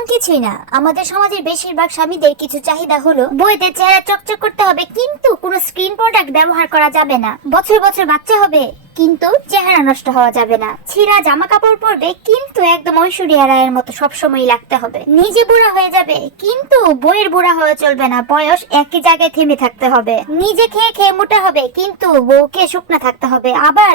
তেমন কিছুই না। আমাদের সমাজের বেশিরভাগ স্বামীদের কিছু চাহিদা হলো বউদের চেহারা চকচক করতে হবে, কিন্তু কোনো স্ক্রিন প্রোডাক্ট ব্যবহার করা যাবে না। বছর বছর বাচ্চা হবে, কিন্তু চেহারা নষ্ট হওয়া যাবে না। ছিঁড়া জামা কাপড় পরবে, কিন্তু একদম ঐশ্বরিয়া রায়ের মতো সবসময় লাগতে হবে। নিজে বুড়া হয়ে যাবে, কিন্তু বইয়ের বুড়া হয়ে চলবে না, বয়স একই জায়গায় থেমে থাকতে হবে। নিজে খেয়ে খেয়ে মোটা হবে, কিন্তু বউকে শুকনা থাকতে হবে। আবার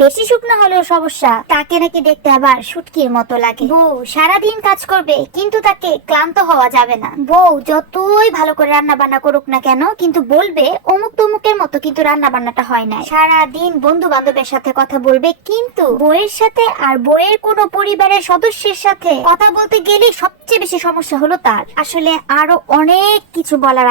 বেশি শুকনা হলেও সমস্যা, তাকে নাকি দেখতে আবার শুটকির মতো লাগে। বউ সারাদিন কাজ করবে, কিন্তু তাকে ক্লান্ত হওয়া যাবে না। বউ যতই ভালো করে রান্না বান্না করুক না কেন, কিন্তু বলবে অমুক তমুকের মতো কিন্তু রান্না বান্নাটা হয় না। সারাদিন বন্ধু বান্ধবের সাথে কথা বলবে, কিন্তু বউয়ের সাথে আর বউয়ের কোনো পরিবারের সদস্যের সাথে কথা বলতে গেলে সবচেয়ে বেশি সমস্যা হলো তার। আসলে আরো অনেক কিছু বলার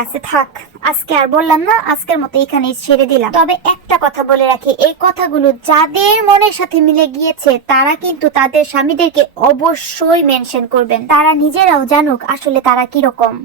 আছে, থাক আজকে আর বললাম না, আজকের মতো এখানেই ছেড়ে দিলাম। তবে একটা কথা বলে রাখি, এই কথাগুলো যাদের মনের সাথে মিলে গিয়েছে তারা কিন্তু তাদের স্বামীদেরকে অবশ্যই মেনশন করবেন, তারা নিজেরাও জানুক আসলে তারা কিরকম।